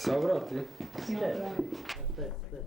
Siamo pronti? Aspetta.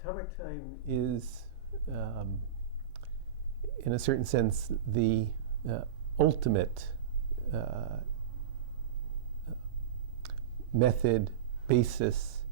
Atomic time is, in a certain sense, the ultimate method, basis,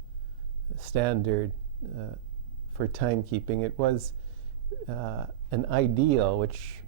standard for timekeeping. It was an ideal which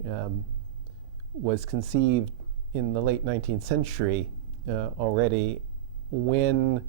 was conceived in the late 19th century already, when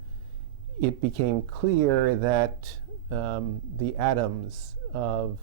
it became clear that the atoms of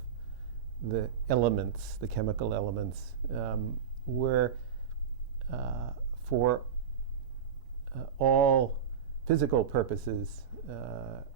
the elements, the chemical elements, were for all physical purposes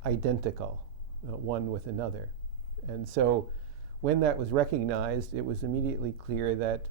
identical, one with another. And so when that was recognized, it was immediately clear that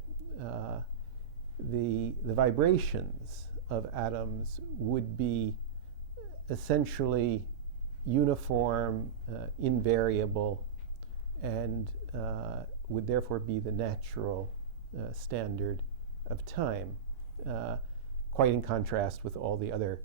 the vibrations of atoms would be essentially uniform, invariable, and would therefore be the natural standard of time, quite in contrast with all the other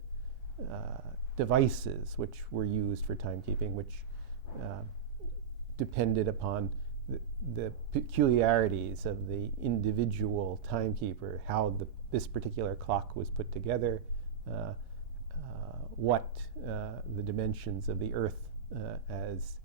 devices which were used for timekeeping, which depended upon the peculiarities of the individual timekeeper, how this particular clock was put together, what the dimensions of the Earth as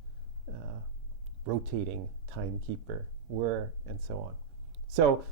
rotating timekeeper were, and so on. So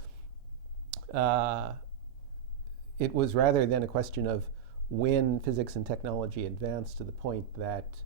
it was rather than a question of when physics and technology advanced to the point that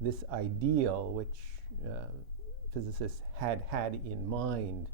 this ideal, which physicists had had in mind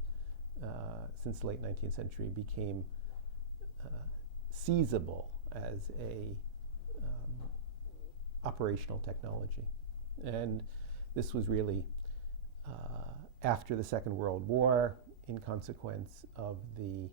since the late 19th century, became seizable as a operational technology. And this was really after the Second World War, in consequence of the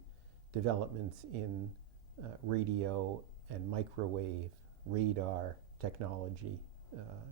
developments in radio and microwave radar technology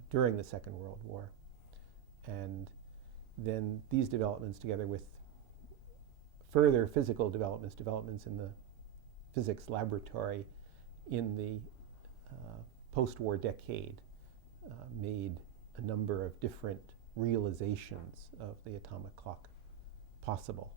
during the Second World War. And then these developments, together with further physical developments in the physics laboratory in the post-war decade, made a number of different realizations of the atomic clock possible.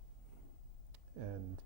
And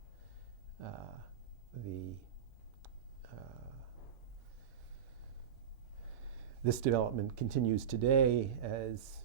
this development continues today as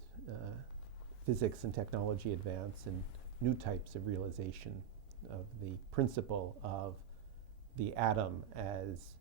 physics and technology advance, and new types of realization of the principle of the atom as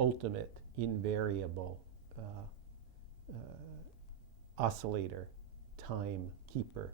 ultimate, invariable oscillator, timekeeper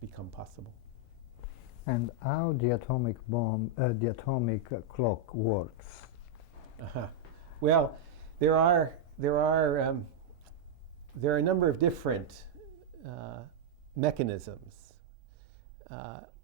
become possible. And how the atomic bomb, the atomic clock works? Well, there are a number of different mechanisms.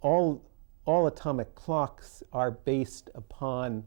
All atomic clocks are based upon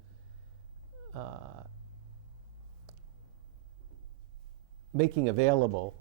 making available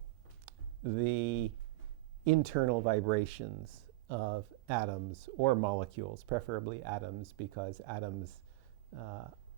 the internal vibrations of atoms or molecules, preferably atoms, because atoms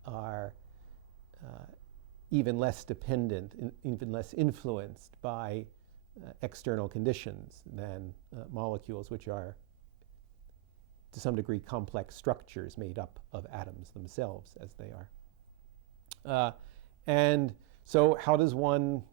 are even less dependent, even less influenced by external conditions than molecules, which are to some degree complex structures made up of atoms themselves, as they are. And so how does one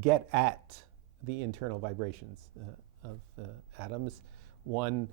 get at the internal vibrations of atoms? One,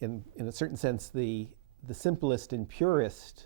in a certain sense, the simplest and purest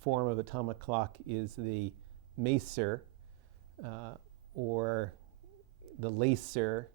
form of atomic clock is the maser, or the laser,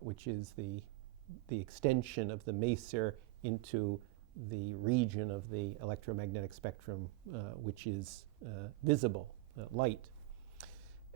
which is the extension of the maser into the region of the electromagnetic spectrum which is visible, light.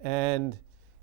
And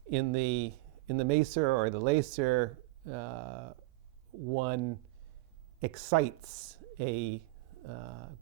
in the maser or the laser, one excites a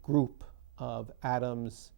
group of atoms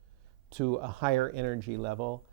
to a higher energy level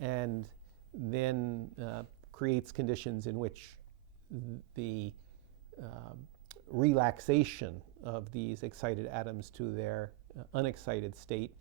and then creates conditions in which the relaxation of these excited atoms to their unexcited state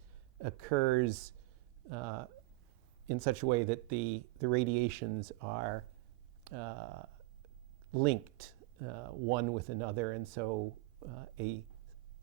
occurs in such a way that the radiations are linked one with another, and so a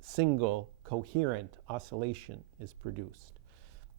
single coherent oscillation is produced.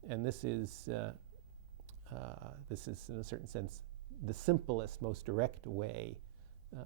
And this is in a certain sense the simplest, most direct way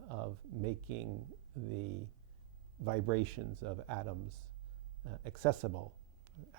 of making the vibrations of atoms accessible,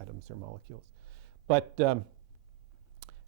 atoms or molecules. But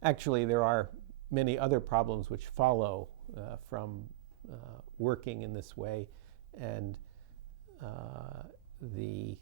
actually there are many other problems which follow from working in this way, and the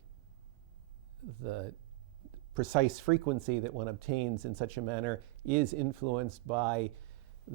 precise frequency that one obtains in such a manner is influenced by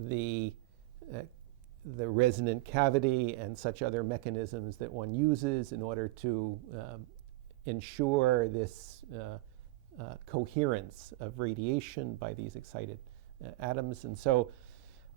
the resonant cavity and such other mechanisms that one uses in order to ensure this coherence of radiation by these excited atoms. And so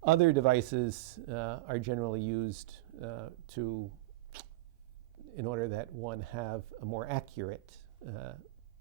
other devices are generally used in order that one have a more accurate,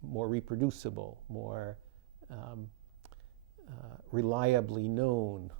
more reproducible, more reliably known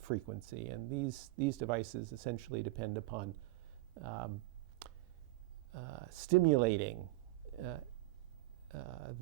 frequency. And these devices essentially depend upon stimulating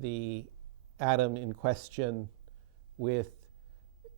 the atom in question with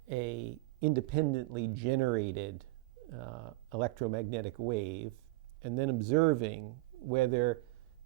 a independently generated electromagnetic wave, and then observing whether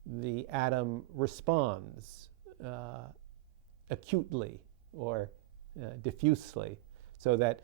the atom responds acutely or diffusely, so that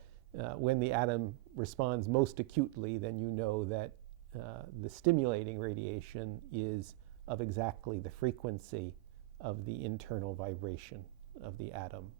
when the atom responds most acutely, then you know that the stimulating radiation is of exactly the frequency of the internal vibration of the atom.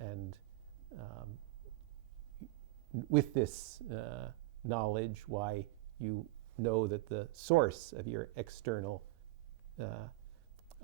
And with this knowledge, why you know that the source of your external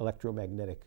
electromagnetic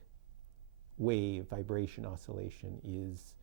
wave, vibration, oscillation is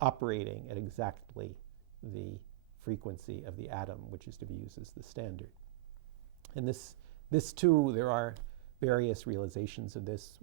operating at exactly the frequency of the atom, which is to be used as the standard. And this too, there are various realizations of this.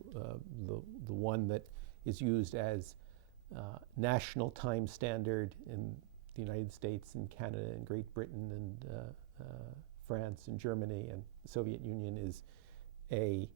The one that is used as national time standard in the United States and Canada and Great Britain and France and Germany and the Soviet Union is a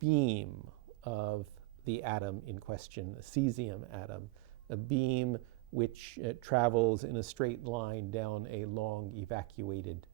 beam of the atom in question, a cesium atom, a beam which travels in a straight line down a long evacuated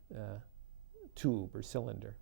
tube or cylinder,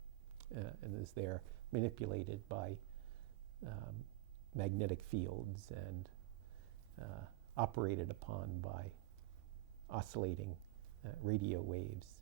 and is there manipulated by magnetic fields and operated upon by oscillating radio waves.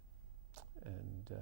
And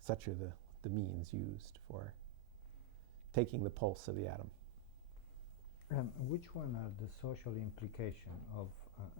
such are the means used for taking the pulse of the atom. Which one are the social implication of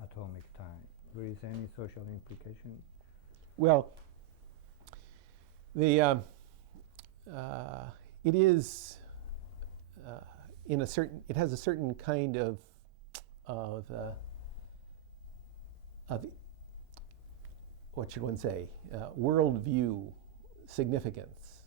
atomic time? There is any social implication? Well, it is in a certain. It has a certain kind of what should one say? Worldview significance,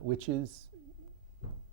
which is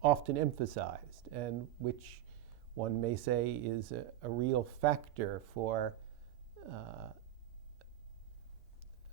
often emphasized, and which one may say is a real factor for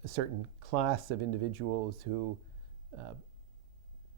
a certain class of individuals who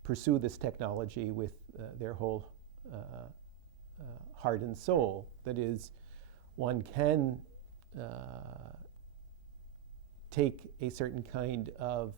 pursue this technology with their whole heart and soul. That is, one can take a certain kind of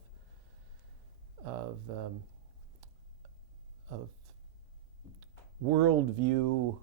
worldview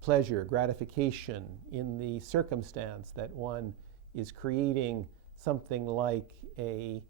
pleasure, gratification in the circumstance that one is creating something like a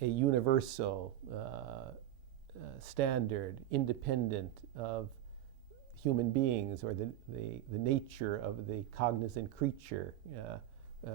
universal standard, independent of human beings or the nature of the cognizant creature,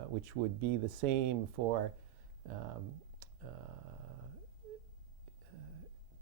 which would be the same for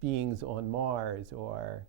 beings on Mars or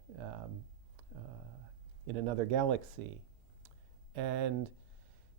in another galaxy. And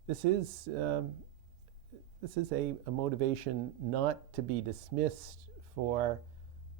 this is a motivation not to be dismissed for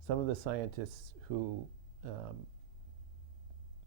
some of the scientists who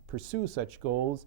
pursue such goals.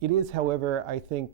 It is, however, I think,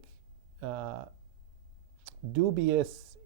dubious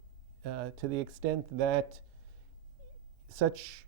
to the extent that such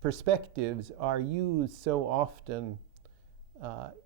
perspectives are used so often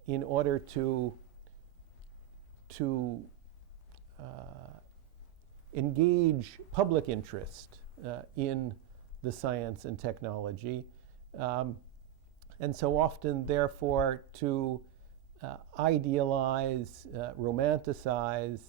in order to engage public interest in the science and technology, and so often, therefore, to idealize, romanticize,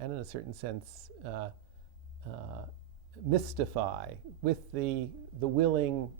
and in a certain sense, mystify with the willing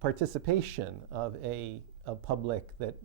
participation of a public that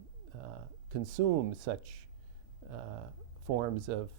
consumes such forms of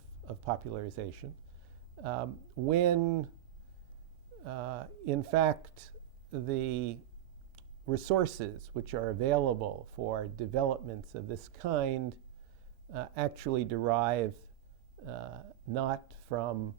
popularization, when in fact the resources which are available for developments of this kind actually derive not from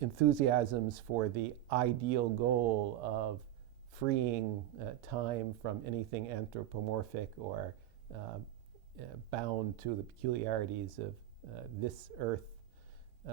enthusiasms for the ideal goal of freeing time from anything anthropomorphic or bound to the peculiarities of this earth,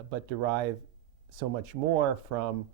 but derive so much more from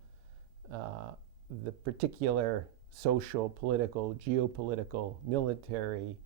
the particular social, political, geopolitical, military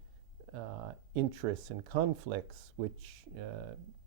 interests and conflicts which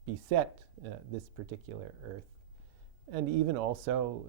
beset this particular earth. And even also,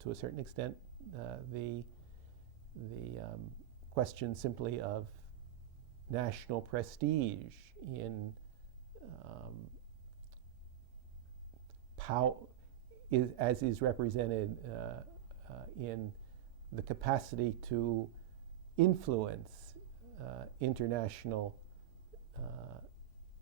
to a certain extent, the question simply of national prestige in power, as is represented in the capacity to influence international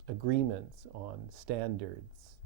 agreements on standards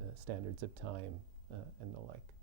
of time and the like.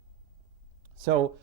So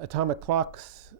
atomic clocks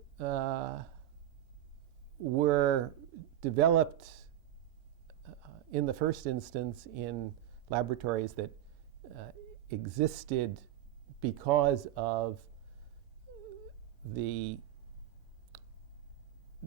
were developed in the first instance in laboratories that existed because of the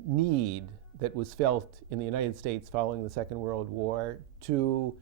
need that was felt in the United States following the Second World War to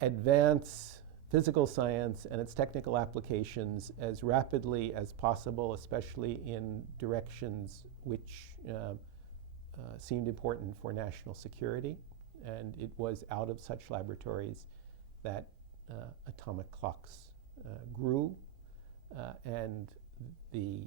advance physical science and its technical applications as rapidly as possible, especially in directions which seemed important for national security. And it was out of such laboratories that atomic clocks grew, and the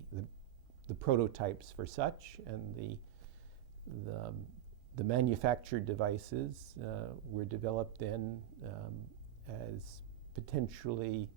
prototypes for such and the manufactured devices were developed then as potentially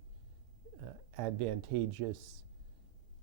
advantageous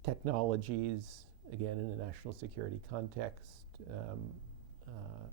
technologies, again in a national security context,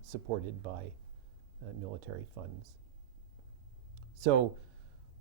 supported by military funds. So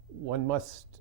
one must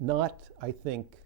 not, I think,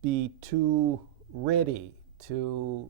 be too ready to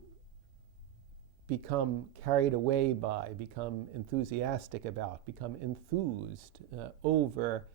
become carried away by, become enthusiastic about, become enthused over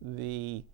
the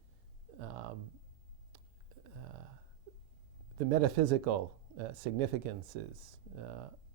metaphysical significances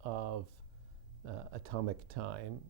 of atomic time.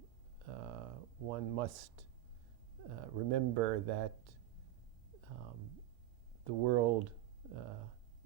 One must remember that the world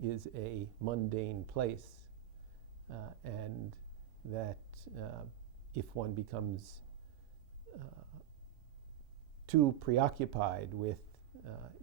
is a mundane place, and that if one becomes too preoccupied with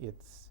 its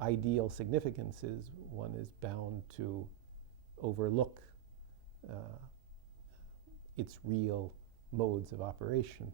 ideal significances, one is bound to overlook its real modes of operation.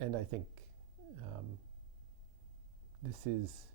And I think this is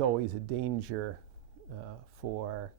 always a danger for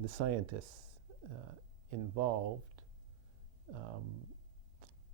the scientists involved.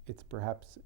It's perhaps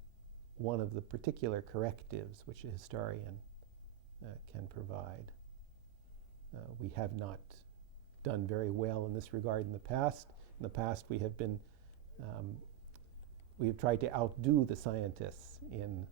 one of the particular correctives which a historian can provide. We have not done very well in this regard in the past. In the past, we have tried to outdo the scientists in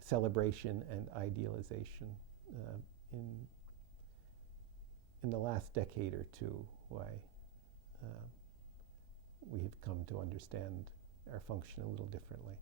celebration and idealization. In the last decade or two, we have come to understand our function a little differently.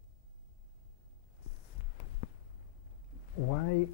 Why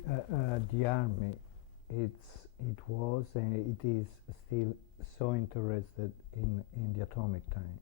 the army? It was and it is still so interested in the atomic time.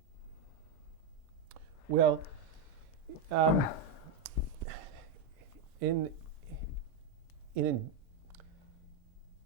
Well,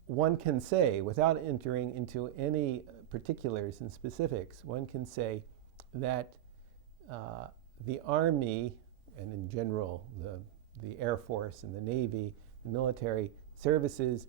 one can say, without entering into any particulars and specifics, one can say that the Army, and in general the Air Force and the Navy, the military services,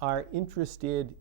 are interested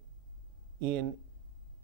in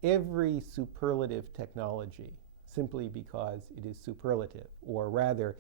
every superlative technology simply because it is superlative, or rather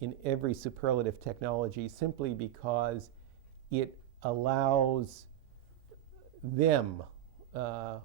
in every superlative technology simply because it allows them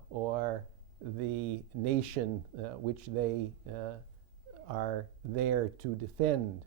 or the nation which they are there to defend,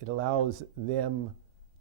it allows them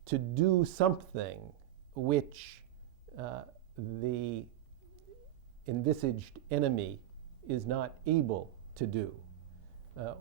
to do something which the envisaged enemy is not able to do,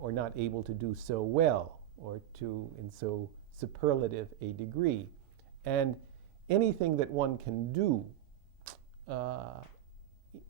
or not able to do so well, or to in so superlative a degree. And anything that one can do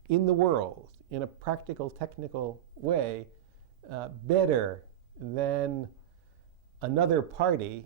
in the world, in a practical, technical way, better than another party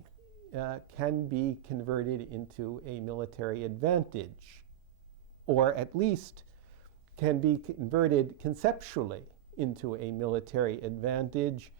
can be converted into a military advantage, or at least can be converted conceptually into a military advantage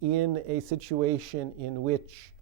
in a situation in which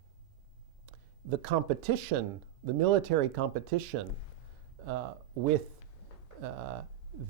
the competition, the military competition with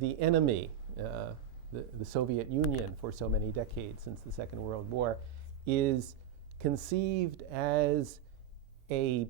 the enemy, the Soviet Union for so many decades since the Second World War, is conceived as a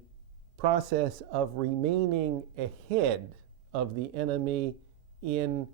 process of remaining ahead of the enemy in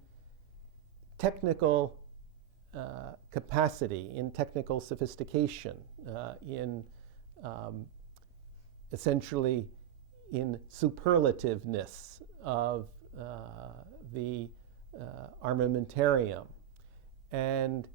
technical capacity, in technical sophistication, in essentially in superlativeness of the armamentarium. And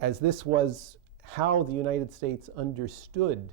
as this was how the United States understood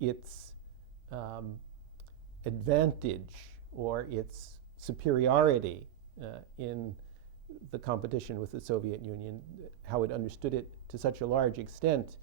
its advantage or its superiority in the competition with the Soviet Union, how it understood it to such a large extent,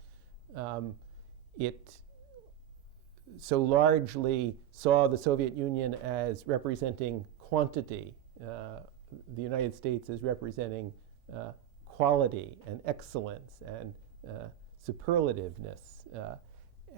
it so largely saw the Soviet Union as representing quantity, the United States as representing quality and excellence and superlativeness.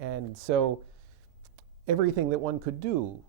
And so everything that one could do,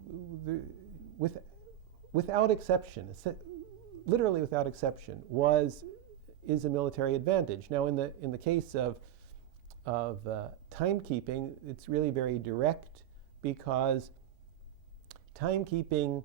without exception, literally without exception, is a military advantage. Now, in the case of timekeeping, it's really very direct, because timekeeping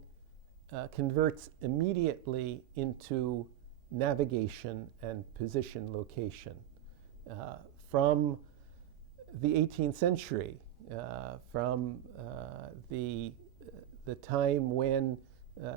converts immediately into navigation and position location. From the 18th century, from the time when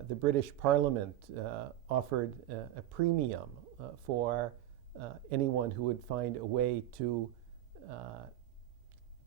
the British Parliament offered a premium for anyone who would find a way to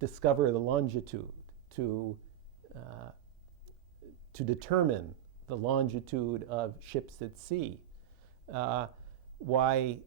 discover the longitude, to determine the longitude of ships at sea, why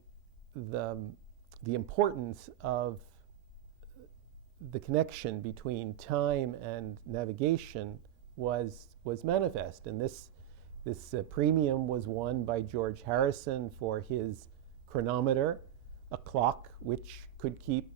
the importance of the connection between time and navigation was manifest. And this premium was won by George Harrison for his chronometer, a clock which could keep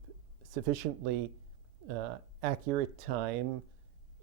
sufficiently accurate time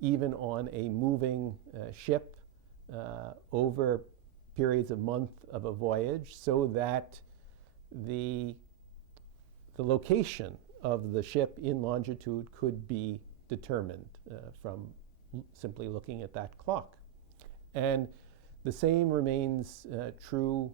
even on a moving ship, over periods of months of a voyage so that the location of the ship in longitude could be determined from simply looking at that clock. And the same remains true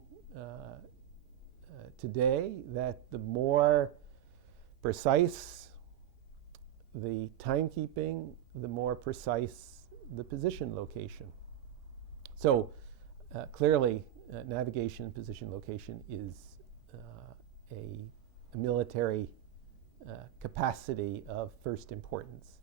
today, that the more precise the timekeeping, the more precise the position location. So clearly, navigation and position location is a military capacity of first importance.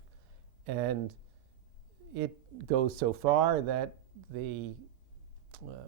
And it goes so far that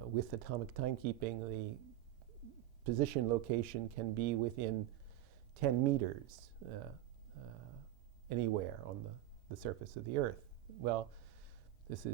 with atomic timekeeping, the position location can be within 10 meters anywhere on the surface of the Earth. Well, this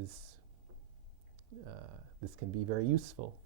can be very useful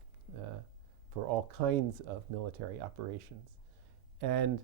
for all kinds of military operations. And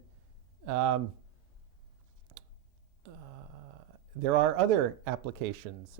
there are other applications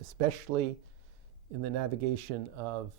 especially in the navigation of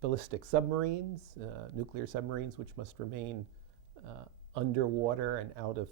ballistic submarines, nuclear submarines, which must remain underwater and out of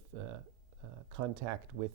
contact with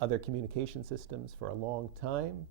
other communication systems for a long time.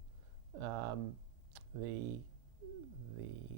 The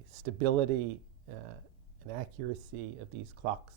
stability and accuracy of these clocks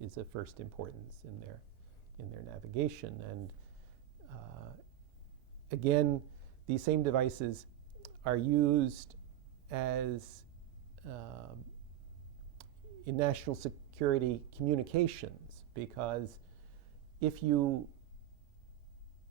is of first importance in their navigation. And again, these same devices are used as in national security communications, because if you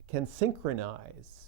can synchronize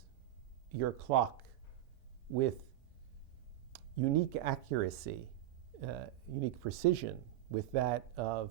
your clock with unique accuracy, unique precision with that of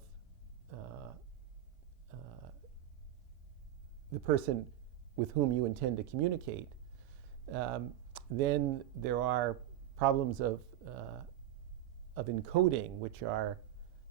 the person with whom you intend to communicate, then there are problems of encoding which are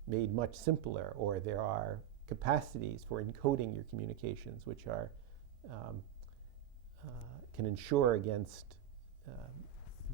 made much simpler, or there are capacities for encoding your communications which are can ensure against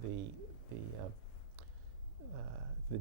the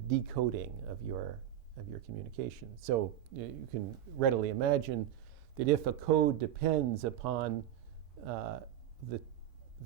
decoding of your communication. So you can readily imagine that if a code depends upon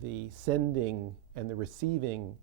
the sending and the receiving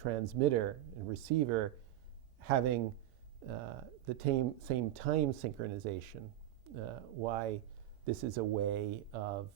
transmitter and receiver having the same time synchronization, why this is a way of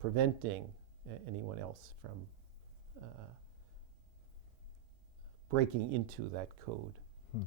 preventing anyone else from breaking into that code.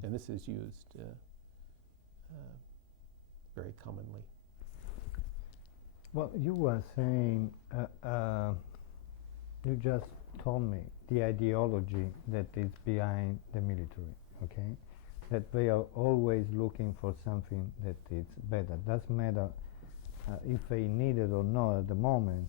And this is used very commonly. Well, you were saying, you just told me the ideology that is behind the military, okay? That they are always looking for something that is better. Doesn't matter if they need it or not at the moment,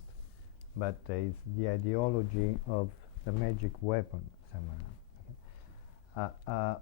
but it's the ideology of the magic weapon somehow. Okay?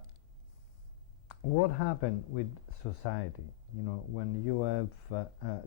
What happened with society? You know, when you have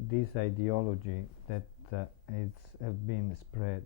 this ideology that has been spread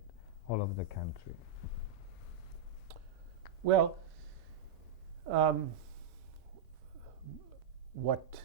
all over the country. Well, what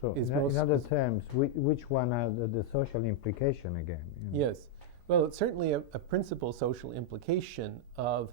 so is in other terms, which one are the social implication again? You know? Yes. Well, it's certainly a principal social implication of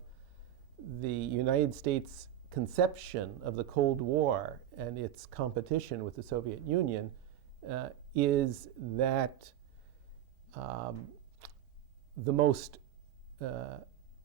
the United States conception of the Cold War and its competition with the Soviet Union is that the most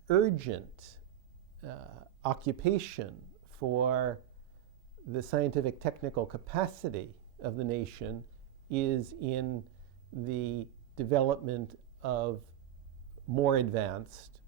urgent occupation for the scientific technical capacity of the nation is in the development of more advanced,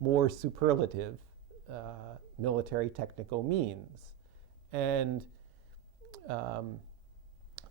more superlative military technical means. And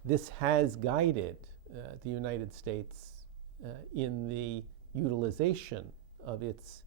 this has guided the United States in the utilization of its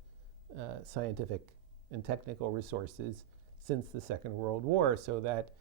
scientific and technical resources since the Second World War, so that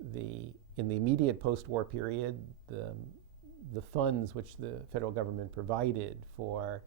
in the immediate post-war period, the funds which the federal government provided for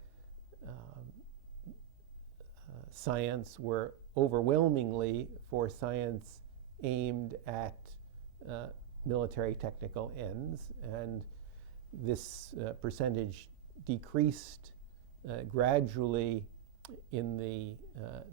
science were overwhelmingly for science aimed at military technical ends, and this percentage decreased gradually in the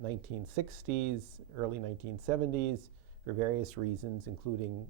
1960s, early 1970s, for various reasons, including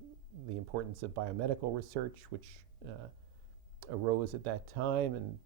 the importance of biomedical research, which arose at that time, and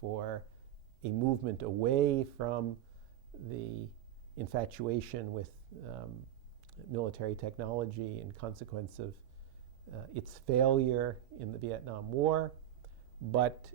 for a movement away from the infatuation with military technology in consequence of its failure in the Vietnam War. But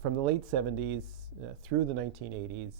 from the late 70s through the 1980s,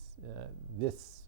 this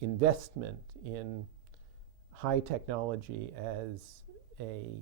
investment in high technology as a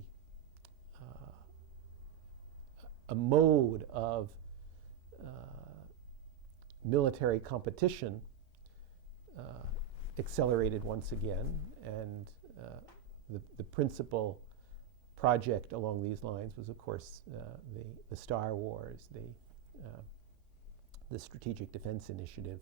mode of military competition accelerated once again, and the principal project along these lines was, of course, the Star Wars, the Strategic Defense Initiative,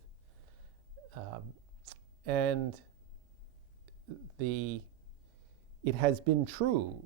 and it has been true,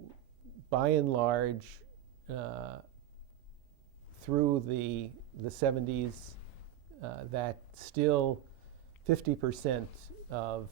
by and large, through the 70s, that still 50% of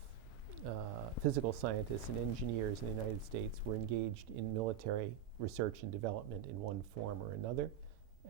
physical scientists and engineers in the United States were engaged in military research and development in one form or another,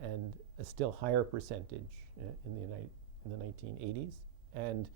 and a still higher percentage in the 1980s. And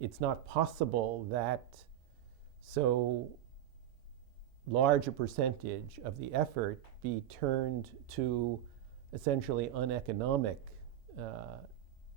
it's not possible that so large a percentage of the effort be turned to essentially uneconomic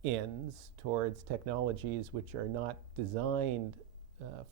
ends, towards technologies which are not designed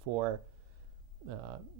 for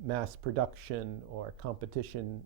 mass production or competition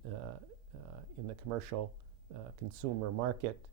in the commercial consumer market.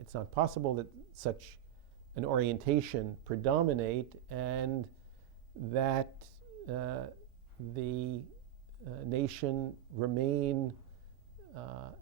It's not possible that such an orientation predominate, and that the nation remain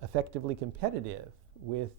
effectively competitive with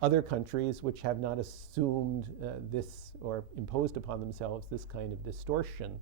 other countries which have not assumed this or imposed upon themselves this kind of distortion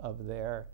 of their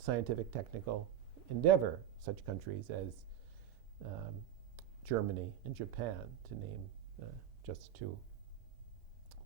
scientific technical endeavor, such countries as Germany and Japan, to name just two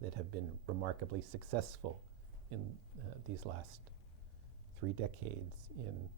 that have been remarkably successful in these last 3 decades in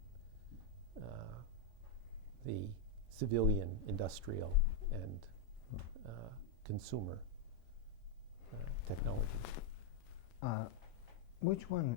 the civilian, industrial, and consumer technology. Which one?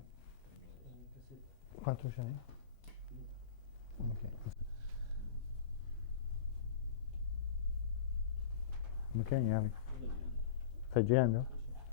Quanto c'hai? Okay. Okay, yeah. Stai girando?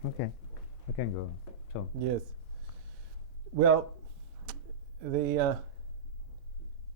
Okay, we can go. So. Yes. Well,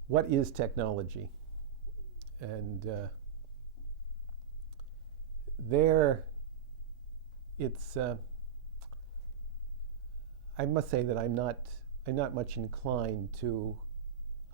what is technology? And there, it's. I must say that I'm not much inclined to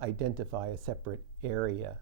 identify a separate area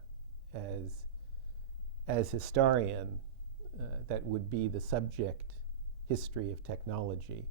as historian that would be the subject history of technology.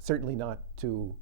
Certainly not to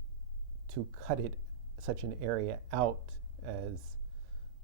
cut it such an area out as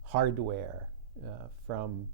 hardware from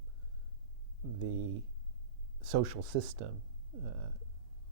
the social system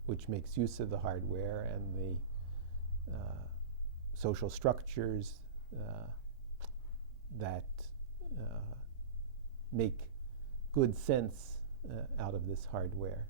which makes use of the hardware, and the social structures that make good sense out of this hardware.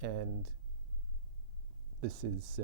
And this is,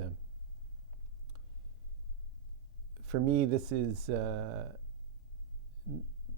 for me, this is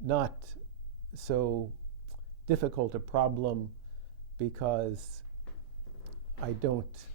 not so difficult a problem, because I don't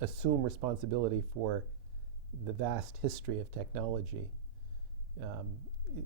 assume responsibility for the vast history of technology.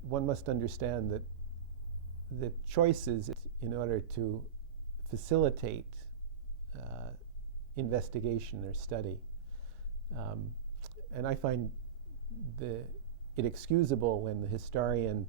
One must understand that the choices in order to facilitate investigation or study and I find it excusable when the historian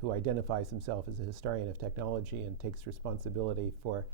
who identifies himself as a historian of technology and takes responsibility for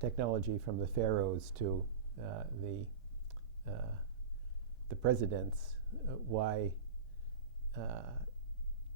technology from the pharaohs to the presidents, why,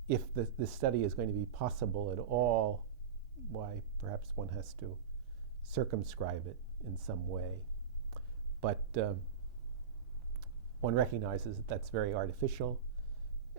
if this study is going to be possible at all, why perhaps one has to circumscribe it in some way. But one recognizes that that's very artificial,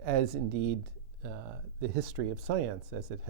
as indeed the history of science, as it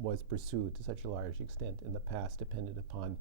was pursued to such a large extent in the past, depended upon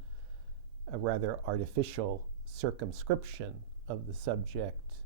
a rather artificial circumscription of the subject,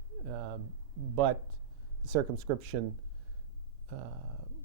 but circumscription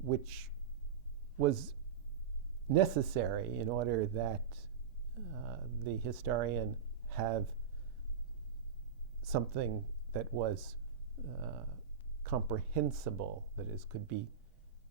which was necessary in order that the historian have something that was comprehensible, that is, could be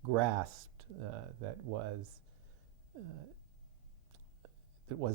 grasped, that was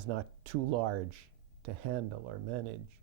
not too large to handle or manage.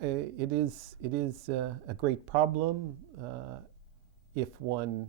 It is a great problem if one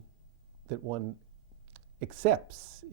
accepts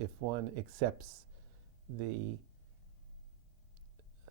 the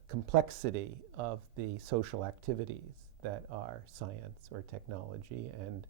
complexity of the social activities that are science or technology, and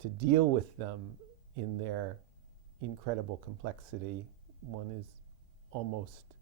to deal with them in their incredible complexity, one is almost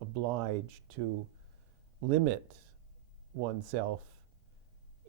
obliged to limit oneself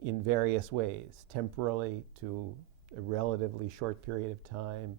in various ways, temporally to a relatively short period of time,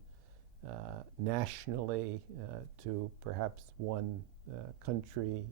nationally to perhaps one country,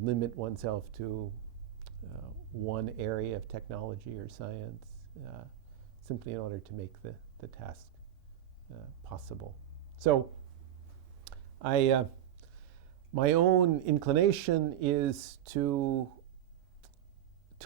limit oneself to one area of technology or science, simply in order to make the task possible. So my own inclination is to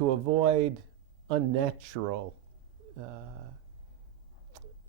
avoid unnatural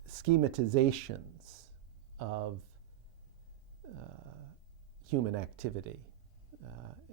schematizations of human activity.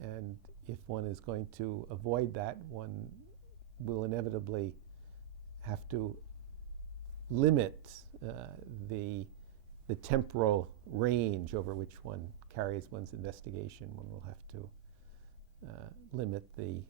And if one is going to avoid that, one will inevitably have to limit the temporal range over which one carries one's investigation. One will have to limit the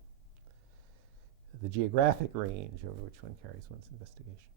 geographic range over which one carries one's investigation.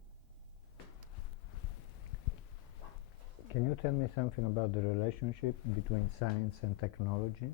Can you tell me something about the relationship between science and technology?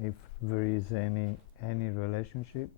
If there is any relationship?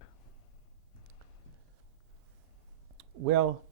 Well,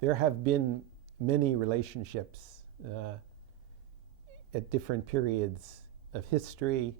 there have been many relationships at different periods of history,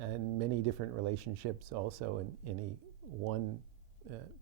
and many different relationships also in any one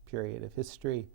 period of history.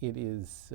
It is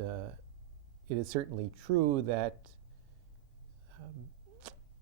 certainly true that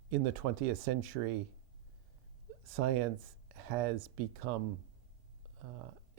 in the 20th century, science has become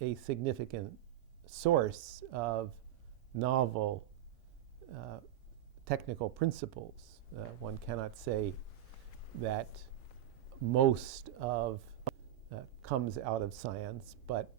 a significant source of novel technical principles. One cannot say that most of comes out of science, but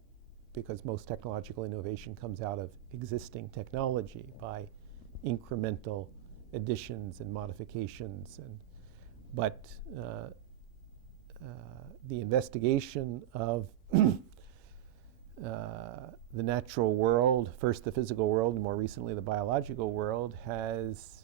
because most technological innovation comes out of existing technology by incremental additions and modifications, but the investigation of the natural world, first the physical world and more recently the biological world, has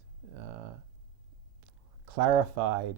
clarified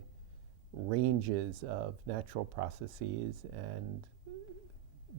ranges of natural processes, and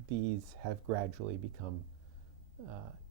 these have gradually become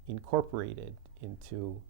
incorporated into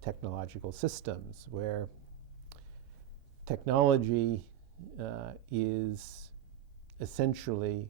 technological systems, where technology is essentially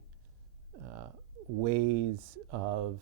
ways of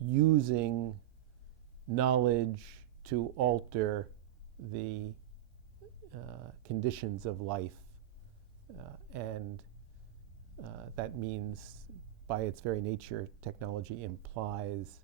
using knowledge to alter the conditions of life. And that means, by its very nature, technology implies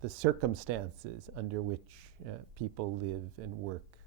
the circumstances under which people live and work,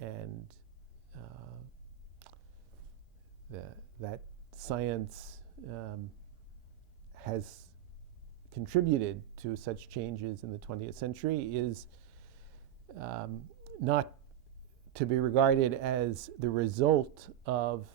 and that science has contributed to such changes in the 20th century is not to be regarded as the result of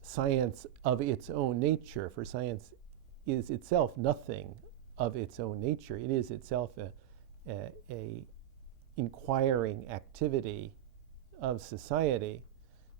science of its own nature, for science is itself nothing of its own nature. It is itself a inquiring activity of society,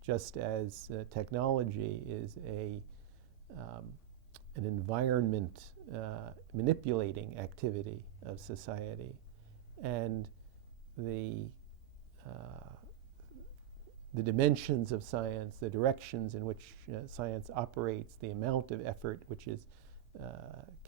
just as technology is an environment manipulating activity of society. And the dimensions of science, the directions in which science operates, the amount of effort which is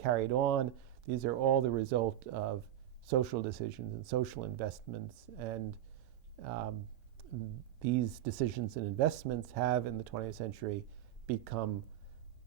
carried on, these are all the result of social decisions and social investments. And these decisions and investments have, in the 20th century, become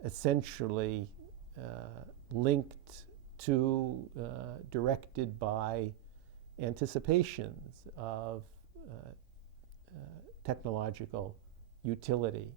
essentially linked to, directed by anticipations of technological utility,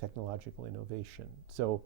technological innovation. So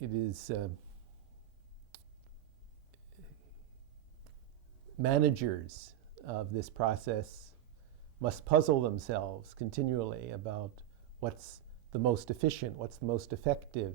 it is managers of this process must puzzle themselves continually about what's the most efficient, what's the most effective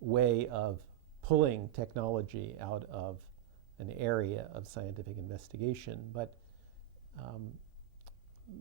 way of pulling technology out of an area of scientific investigation. But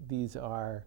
these are,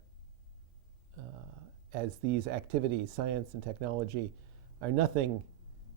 as these activities, science and technology, are nothing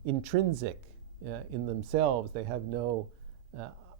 intrinsic in themselves. They have no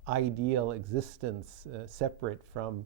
ideal existence separate from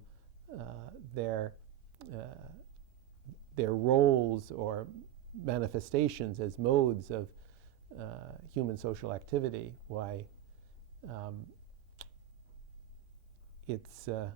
their roles or manifestations as modes of human social activity. Why it's the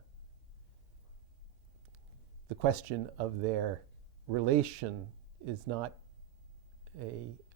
question of their relation is not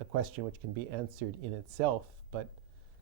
a question which can be answered in itself, but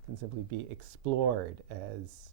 can simply be explored as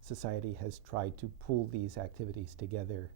society has tried to pull these activities together,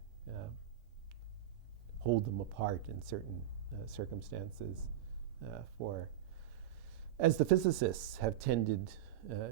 hold them apart in certain circumstances, as the physicists have tended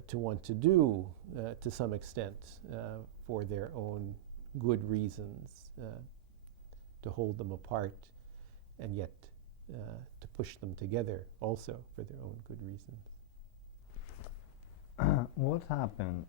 to want to do to some extent for their own good reasons, to hold them apart and yet to push them together also for their own good reasons. What happened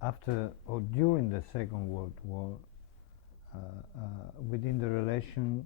after or during the Second World War within the relation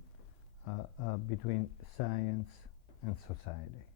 between science and society?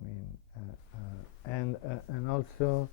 I mean, and also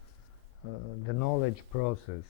the knowledge process.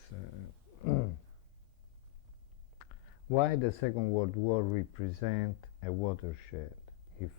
Why the Second World War represent a watershed, if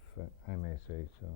I may say so?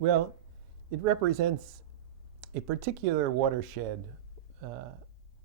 Well, it represents a particular watershed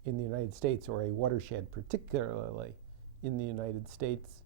in the United States, or a watershed particularly in the United States,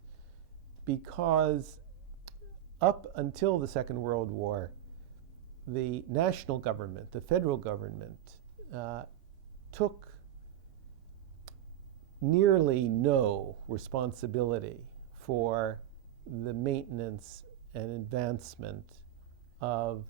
because up until the Second World War, the national government, the federal government, took nearly no responsibility for the maintenance and advancement of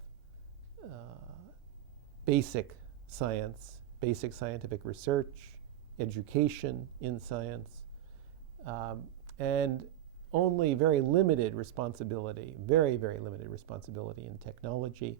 basic science, basic scientific research, education in science, and only very limited responsibility, very, very limited responsibility in technology,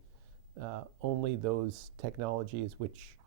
only those technologies which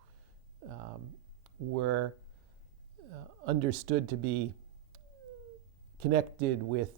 were understood to be connected with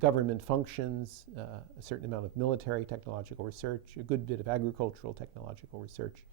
government functions, a certain amount of military technological research, a good bit of agricultural technological research.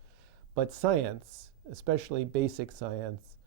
But science, especially basic science,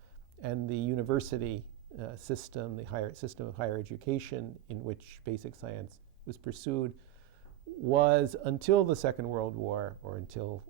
and the university system, the system of higher education in which basic science was pursued, was, until the Second World War, or until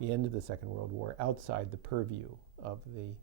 the end of the Second World War, outside the purview of the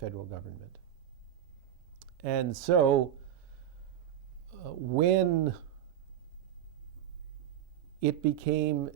federal government. And so when it became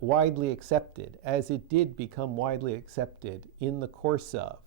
widely accepted, as it did become widely accepted in the course of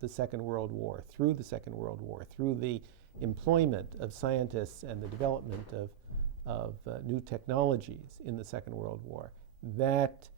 the Second World War, through the Second World War, through the employment of scientists and the development of new technologies in the Second World War, that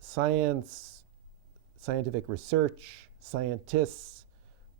scientific research, scientists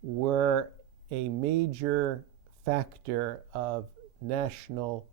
were a major factor of national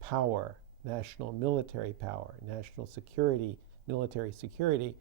power, national military power, national security, military security,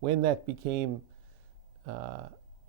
when that became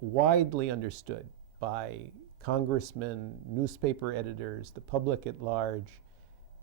widely understood by congressmen, newspaper editors, the public at large.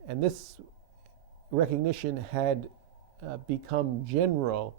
And this recognition had become general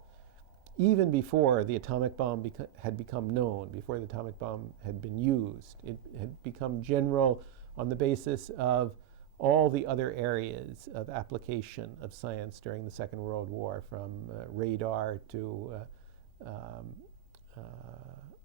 even before the atomic bomb had become known, before the atomic bomb had been used. It had become general on the basis of all the other areas of application of science during the Second World War, from radar to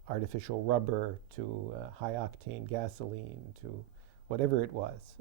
artificial rubber to high-octane gasoline to whatever it was.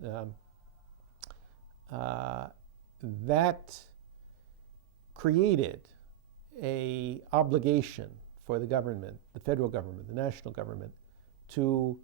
That created an obligation for the government, the federal government, the national government, to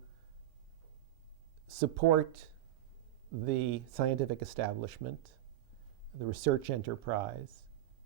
support the scientific establishment, the research enterprise,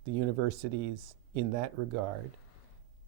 the universities in that regard.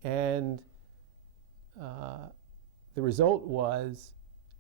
And the result was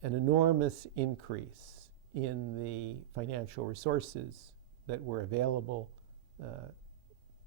an enormous increase in the financial resources that were available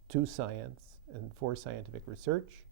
to science and for scientific research,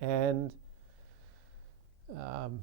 and an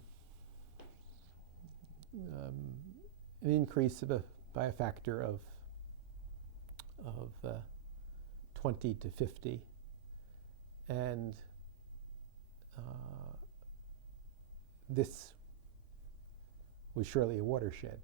increase by a factor of 20 to 50. And this was surely a watershed.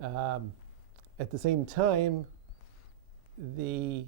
At the same time, the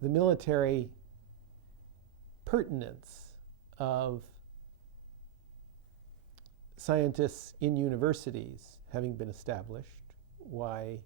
military pertinence of scientists in universities having been established, why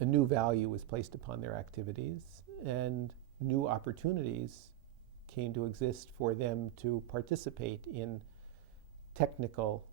a new value was placed upon their activities, and new opportunities came to exist for them to participate in technical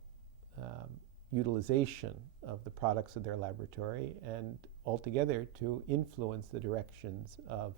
utilization of the products of their laboratory, and altogether to influence the directions of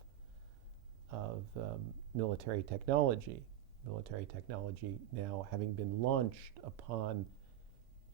military technology. Military technology now having been launched upon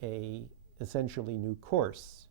a essentially new course.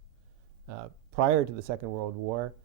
Prior to the Second World War,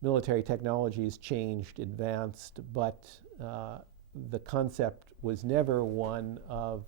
military technologies changed, advanced, but the concept was never one of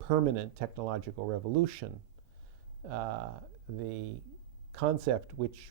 permanent technological revolution. The concept which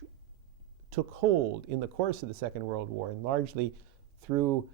took hold in the course of the Second World War, and largely through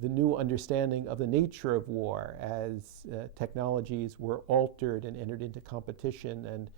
the new understanding of the nature of war as technologies were altered and entered into competition and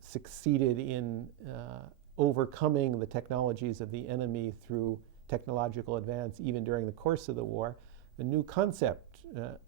succeeded in overcoming the technologies of the enemy through technological advance even during the course of the war, a new concept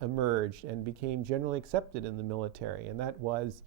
emerged and became generally accepted in the military, and that was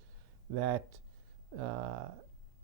that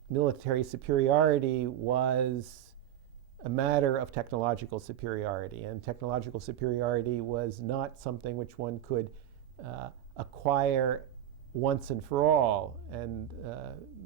military superiority was a matter of technological superiority, and technological superiority was not something which one could acquire once and for all and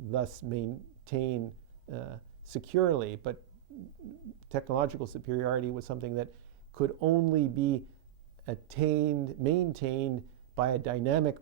thus maintain securely, but technological superiority was something that could only be attained, maintained by a dynamic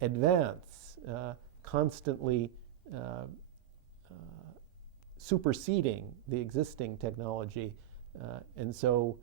advance, constantly superseding the existing technology, and so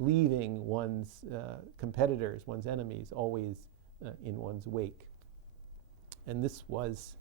leaving one's competitors, one's enemies, always in one's wake. And this was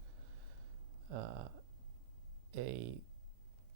a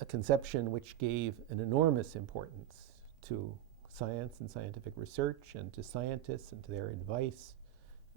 conception which gave an enormous importance to science and scientific research, and to scientists and to their advice,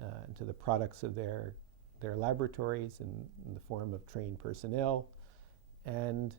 and to the products of their laboratories in the form of trained personnel. And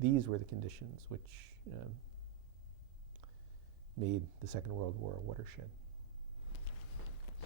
these were the conditions which made the Second World War a watershed.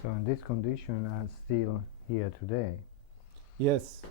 So, and these conditions are still here today. Yes,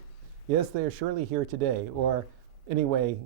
yes, they are surely here today. Or anyway,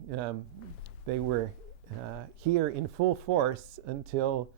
they were here in full force until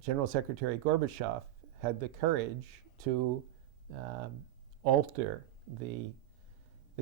General Secretary Gorbachev had the courage to alter the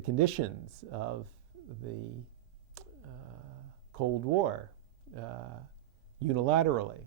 conditions of the Cold War unilaterally.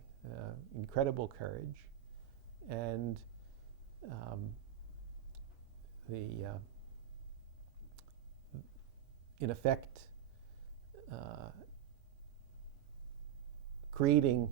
Incredible courage, and in effect, creating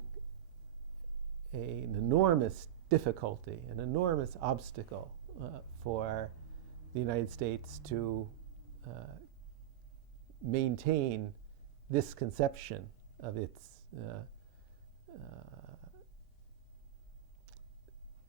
an enormous difficulty, an enormous obstacle for the United States to maintain this conception of its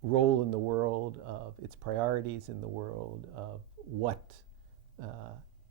role in the world, of its priorities in the world, of what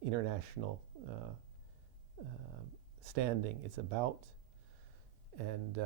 international standing is about. And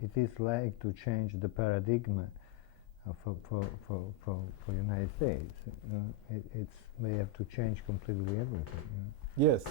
it is like to change the paradigm for United States. They have to change completely everything. Yes,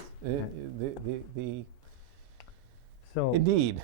so indeed.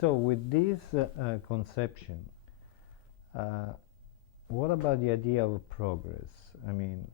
So with this conception, what about the idea of progress? I mean,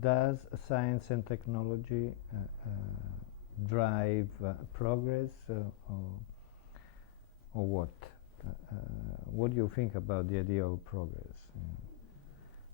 does science and technology drive progress, or what? What do you think about the idea of progress?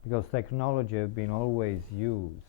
Because technology has been always used,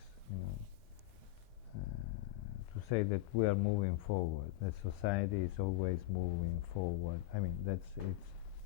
to say that we are moving forward, that society is always moving forward. I mean, it's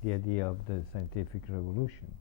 the idea of the scientific revolution.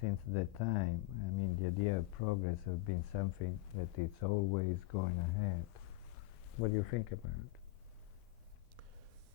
Since that time, I mean, the idea of progress has been something that it's always going ahead. What do you think about it?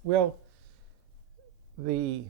Well, the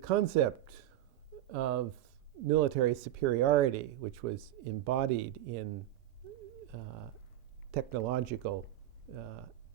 concept of military superiority, which was embodied in technological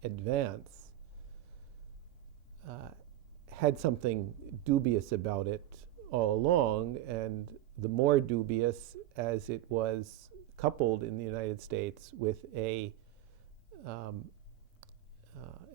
advance, had something dubious about it all along, and the more dubious as it was coupled in the United States with a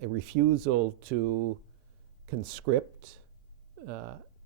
refusal to conscript,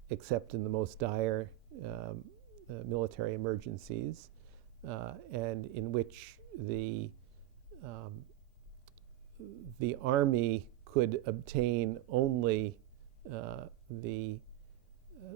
except in the most dire military emergencies, and in which the army could obtain only the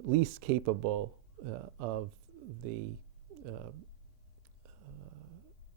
least capable of the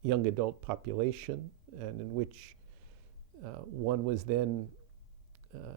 young adult population, and in which one was then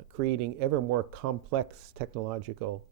creating ever more complex technological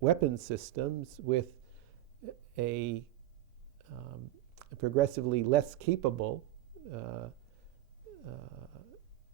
weapon systems with a progressively less capable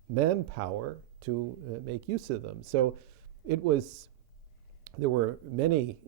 manpower to make use of them. So there were many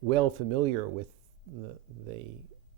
well familiar with the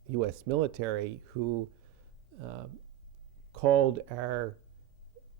US military who called our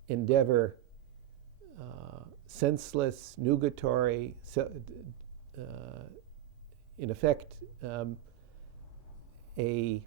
endeavor senseless, nugatory, in effect a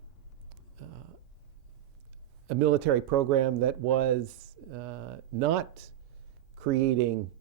military program that was not creating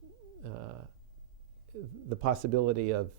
the possibility of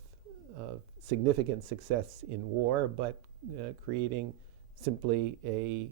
significant success in war, but creating simply a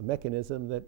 mechanism that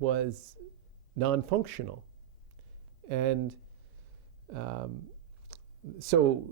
was non-functional. And so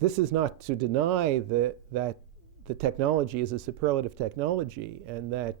this is not to deny that the technology is a superlative technology, and that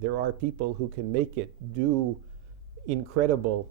there are people who can make it do incredible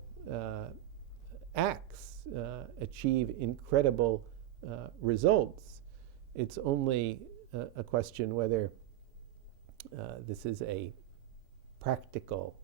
acts achieve incredible results. It's only a question whether this is a practical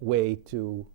way to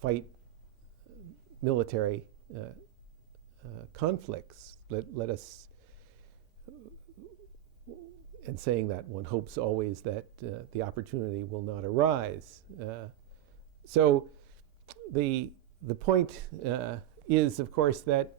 fight military conflicts. Let us, and saying that, one hopes always that the opportunity will not arise. So the point is, of course, that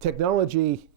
technology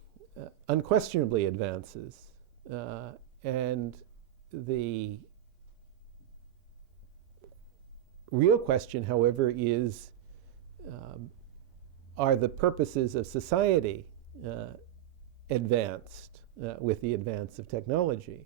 unquestionably advances, and the real question, however, is are the purposes of society advanced with the advance of technology?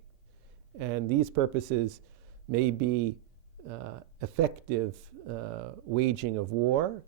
And these purposes may be effective waging of war,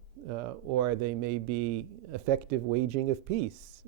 or they may be effective waging of peace.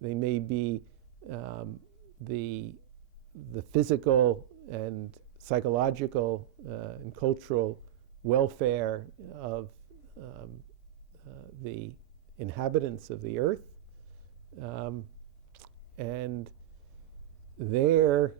They may be the physical and psychological and cultural welfare of the inhabitants of the earth. And there,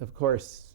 of course,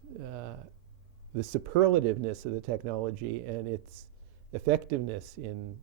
the superlativeness of the technology and its effectiveness in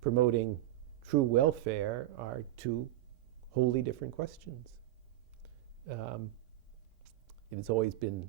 promoting true welfare are two wholly different questions. It has always been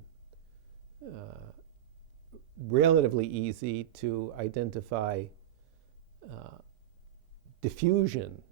relatively easy to identify diffusion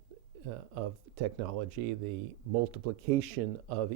of technology, the multiplication of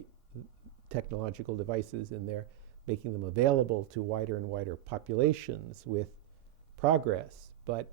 technological devices and their making them available to wider and wider populations with progress. But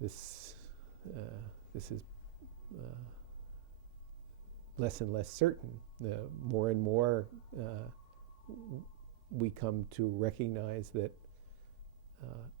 this is less and less certain. More and more we come to recognize that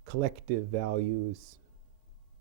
collective values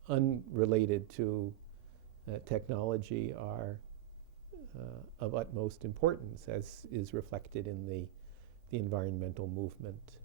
unrelated to technology are of utmost importance, as is reflected in the environmental movement,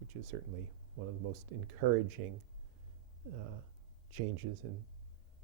which is certainly one of the most encouraging changes in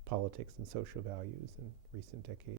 politics and social values in recent decades.